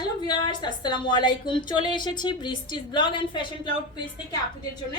Hello viewers, আসসালামু আলাইকুম। চলে এসেছি Brishti's blog and fashion cloud page থেকে আপনাদের জন্য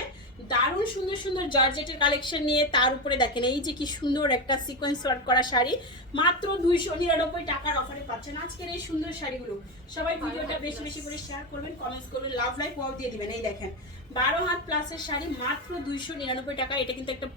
দারুণ সুন্দর সুন্দর জর্জেটের কালেকশন নিয়ে। তার উপরে দেখেন এই যে কি সুন্দর একটা সিকোয়েন্স ওয়ার্ক করা শাড়ি, মাত্র 299 টাকার অফারে পাচ্ছেন আজকের এই সুন্দর শাড়িগুলো। সবাই ভিডিওটা বেশি বেশি করে শেয়ার করবেন, কমেন্টস করবেন, লাভ লাইক ওয়াও দিয়ে দিবেন। এই দেখেন 12 হাত প্লাসের শাড়ি মাত্র 299 টাকা। এটা কিন্তু একটা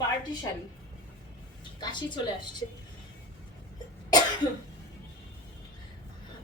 পার্টি শাড়ি, কাশি চলে আসছে।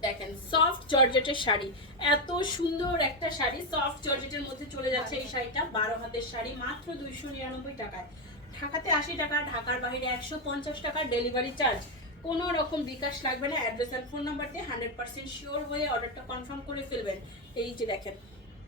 দেখেন সফট জর্জেটের শাড়ি, এত সুন্দর একটা শাড়ি সফট জর্জেটের মধ্যে চলে যাচ্ছে এই শাড়িটা। 12 হাতের শাড়ি মাত্র 299 টাকায়। ঢাকাতে 80 টাকা, ঢাকার বাইরে 150 টাকা ডেলিভারি চার্জ। কোনো রকম বিকাশ লাগবে না। অ্যাড্রেস আর ফোন নাম্বার দিয়ে 100% শিওর হয়ে অর্ডারটা কনফার্ম করে ফেলবেন। এই যে দেখেন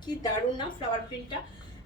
কি দারুণ না ফ্লাওয়ার প্রিন্টটা,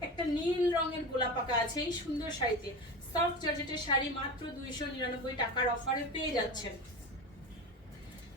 একটা নীল রঙের গোলাপ আঁকা আছে এই সুন্দর শাড়িতে। সফট জর্জেটের শাড়ি মাত্র 299 টাকার অফারে পেয়ে যাচ্ছেন।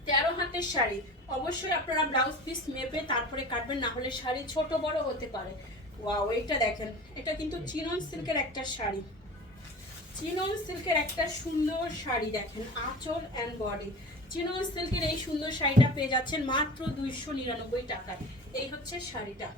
13 হাতের শাড়ি, অবশ্যই আপনারা ব্লাউজ পিস মেপে তারপরে কাটবেন, না হলে শাড়ি ছোট বড় হতে পারে। ওয়াও, এইটা দেখেন, এটা কিন্তু চিনন সিল্কের একটা শাড়ি, চিনন সিল্কের একটা সুন্দর শাড়ি। দেখেন আঁচল অ্যান্ড বডি, চিনন সিল্কের এই সুন্দর শাড়িটা পেয়ে যাচ্ছেন মাত্র 299 টাকায়। এই হচ্ছে শাড়িটা,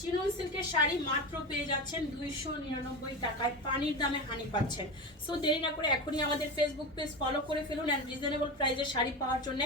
চিনন সিল্কের শাড়ি মাত্র পেয়ে যাচ্ছেন 299 টাকায়। পানির দামে হানি পাচ্ছেন। সো দেরি না করে এখনই আমাদের ফেসবুক পেজ ফলো করে ফেলুন অ্যান্ড রিজনেবল প্রাইসের শাড়ি পাওয়ার জন্য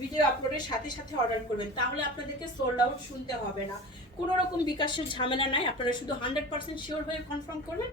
ভিডিও আপলোডের সাথে সাথে অর্ডার করবেন, তাহলে আপনাদেরকে সোল্ড আউট শুনতে হবে না। কোনো রকম বিকাশের ঝামেলা নাই, আপনারা শুধু 100% শিওর হয়ে কনফার্ম করবেন।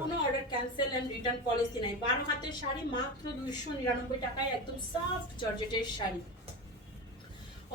কোনো order cancel and return policy নাই। 12 হাতের শাড়ি মাত্র 299 টাকায়, একদম সফট জর্জেটের শাড়ি।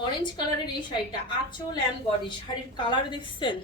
অরেঞ্জ কালারের এই শাড়িটা, আঁচল অ্যান্ড বডি, শাড়ির কালার দেখছেন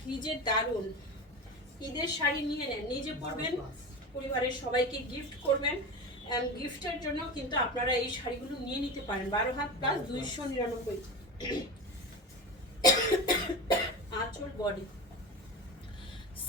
কি যে দারুণ। ঈদের শাড়ি নিয়ে নেন, নিজে পরবেন, পরিবারের সবাইকে গিফট করবেন, অ্যান্ড গিফটের জন্য কিন্তু আপনারা এই শাড়িগুলো নিয়ে নিতে পারেন। 12 হাত প্লাস 299। আঁচল বডি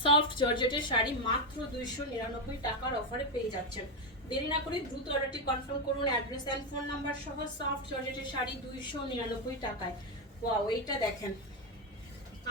সফট জর্জেটের শাড়ি মাত্র 299 টাকার অফারে পেয়ে যাচ্ছেন। দেরি না করে দ্রুত অর্ডারটি কনফার্ম করুন। অ্যাড্রেস অ্যান্ড ফোন নাম্বার সহ সফট জর্জেটের শাড়ি 299 টাকায়। ওয়াও, এইটা দেখেন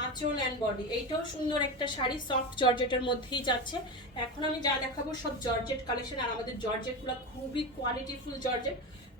আঁচল অ্যান্ড বডি, এইটাও সুন্দর একটা শাড়ি সফট জর্জেটের মধ্যেই যাচ্ছে। এখন আমি যা দেখাবো সব জর্জেট কালেকশন, আর আমাদের জর্জেটগুলো খুবই কোয়ালিটিফুল জর্জেট।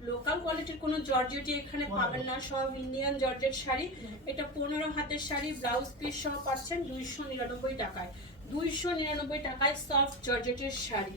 লোকাল কোয়ালিটির কোনো জর্জেটই এখানে পাবেন না, সব ইন্ডিয়ান জর্জেট শাড়ি। এটা 15 হাতের শাড়ি, ব্লাউজ পিস সহ পাচ্ছেন 299 টাকায়। 299 টাকায় সফট জর্জেটের শাড়ি,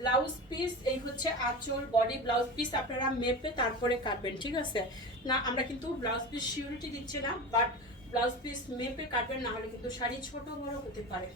ব্লাউজ পিস। এই হচ্ছে আঁচল বডি, ব্লাউজ পিস আপনারা মেপে তারপরে কাটবেন, ঠিক আছে না? আমরা কিন্তু ব্লাউজ পিস সিউরিটি দিচ্ছি না, বাট ব্লাউজ পিস মেপে কাটবেন, না হলে কিন্তু শাড়ি ছোট বড় হতে পারে।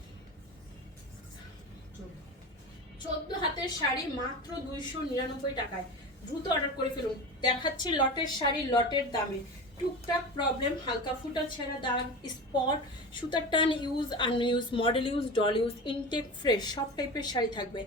14 হাতের শাড়ি মাত্র 299 টাকায়। দ্রুত অর্ডার করে ফেলুন। দেখাচ্ছি লটের শাড়ি লটের দামে। টুকটাক প্রবলেম, হালকা ফুটা ছেঁড়া দাগ, স্পট, সুতার টান, use unuse, model use, doll use, intact, fresh সব টাইপের শাড়ি থাকবে।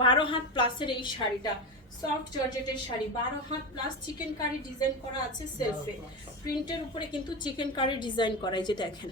12 হাত প্লাসের এই শাড়িটা সফট জর্জেটের sari, 12 had plus. Chicken curry design করা আছে সেলফে, প্রিন্টের উপরে কিন্তু চিকেন কারি ডিজাইন করা, এই যে দেখেন।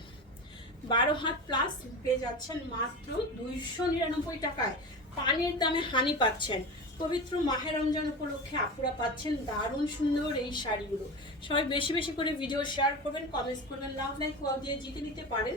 12 হাত প্লাস পেয়ে যাচ্ছেন মাত্র 299 টাকায়। পানির দামে হানি পাচ্ছেন। পবিত্র মাহে রমজান উপলক্ষে আপুরা পাচ্ছেন দারুণ সুন্দর এই শাড়িগুলো। সবাই বেশি বেশি করে ভিডিও শেয়ার করবেন, কমেন্টস করবেন, লাভ লাইক ওয়াও দিয়ে জিতে নিতে পারেন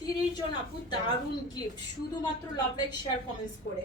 30 জন আপু দারুণ গিফট, শুধুমাত্র লাভ লাইক শেয়ার কমেন্টস করে।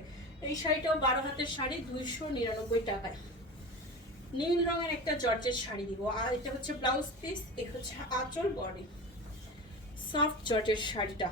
এই শাড়িটাও 12 হাতের শাড়ি 299 টাকায়। নীল রঙের একটা জর্জের শাড়ি দিব, আর এটা হচ্ছে ব্লাউজ পিস, এই হচ্ছে আঁচল বডি। সফট জর্জের শাড়িটা,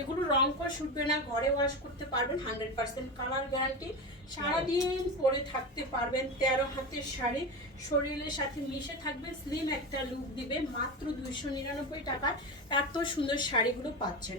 এগুলো রং করে শুটবে না, ঘরে ওয়াশ করতে পারবেন, 100% কালার গ্যারান্টি, সারাদিন পরে থাকতে পারবেন। 13 হাতের শাড়ি, শরীরের সাথে মিশে থাকবে, স্লিম একটা লুক দিবে। মাত্র 299 টাকায় এত সুন্দর শাড়িগুলো পাচ্ছেন।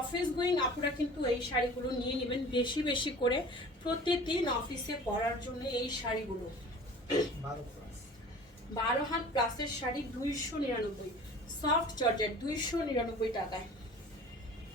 অফিস গোয়িং আপুরা কিন্তু এই শাড়িগুলো নিয়ে নেবেন বেশি বেশি করে, প্রতিদিন অফিসে পরার জন্য এই শাড়িগুলো। 12 হাত প্লাসের শাড়ি 299, সফট জর্জেট 299 টাকায়।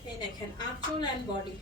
এই দেখেন আঁচল অ্যান্ড বডি,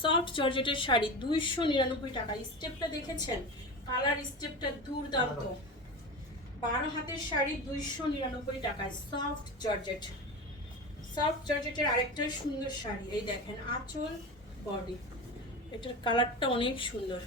সফট জর্জেটের শাড়ি 299 টাকা। স্টেপটা দেখেছেন, কালার স্টেপটা দুর্দান্ত। 12 হাতের শাড়ি 299 টাকায়, সফট জর্জেট। সফট জর্জেটের আরেকটা সুন্দর শাড়ি, এই দেখেন আঁচল বডি, এটার কালারটা অনেক সুন্দর।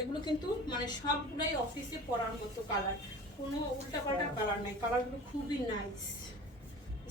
এগুলো কিন্তু মানে সবগুলাই অফিসে পরার মতো কালার, কোনো উল্টাপাল্টা কালার নাই, কালারগুলো খুবই নাইস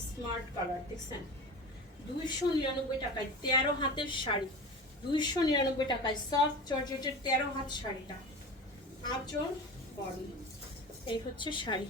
স্মার্ট কালার। দেখছেন 299 টাকায় 13 হাতের শাড়ি, 299 টাকায় সফট জর্জেটের 13 হাত শাড়িটা। আঁচল বডি। এই হচ্ছে শাড়ি,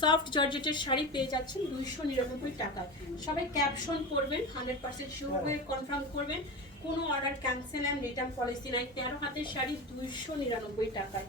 সফট জর্জেটের শাড়ি পেয়ে যাচ্ছেন 299 টাকায়। সবাই ক্যাপশন করবেন, 100% শিওর হয়ে কনফার্ম করবেন। কোনো order cancel and return policy নাই। 13 হাতের শাড়ি 299 টাকায়।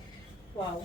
Wow,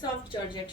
soft georgette.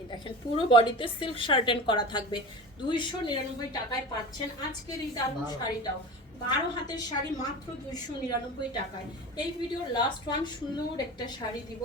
এই দেখেন পুরো বডিতে সিল্ক শার্টেন করা থাকবে। 299 টাকায় পাচ্ছেন আজকের এই দারুণ শাড়িটাও। 12 হাতের শাড়ি মাত্র 299 টাকায়। এই ভিডিওর লাস্ট ওয়ান সুন্দর একটা শাড়ি দিব।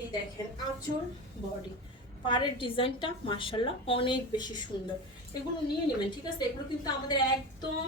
এই দেখেন আঁচল, বডি, পাড়ের ডিজাইনটা মাশাআল্লাহ অনেক বেশি সুন্দর। এগুলো নিয়ে নেবেন, ঠিক আছে? এগুলো কিন্তু আমাদের একদম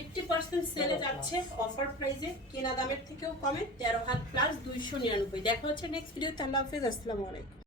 80% সেলে যাচ্ছে অফার প্রাইসে, কেনা দামের থেকেও কমে। 13 হাত প্লাস 299। দেখা হচ্ছে নেক্সট ভিডিওতে। আল্লাহ হাফেজ, আসসালামু আলাইকুম।